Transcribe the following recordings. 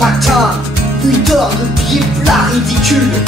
Fatin, une heure de pieds plats ridicules.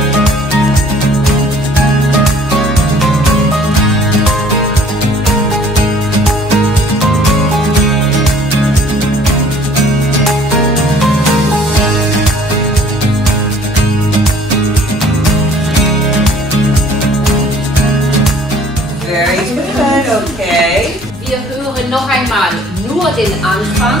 Okay. Wir hören noch einmal nur den Anfang.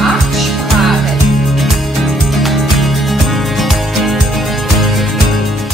Absprache.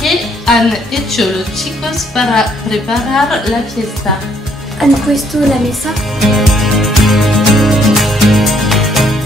¿Qué han hecho los chicos para preparar la fiesta? Han puesto la mesa.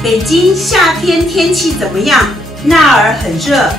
北京夏天天气怎么样？那儿很热，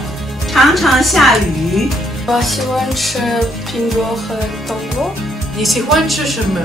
常常下雨。我喜欢吃苹果和糖果。你喜欢吃什么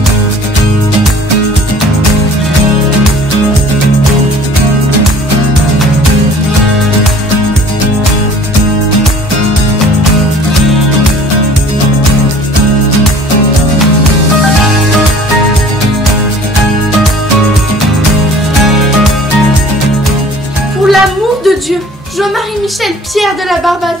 ？Pour l'amour de Dieu, Jean-Marie Michel Pierre de la Barbade,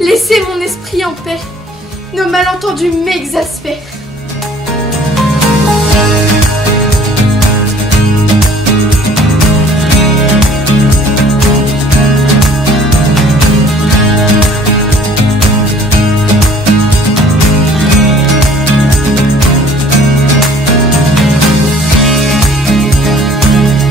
Laissez mon esprit en paix. Nos malentendus m'exaspèrent.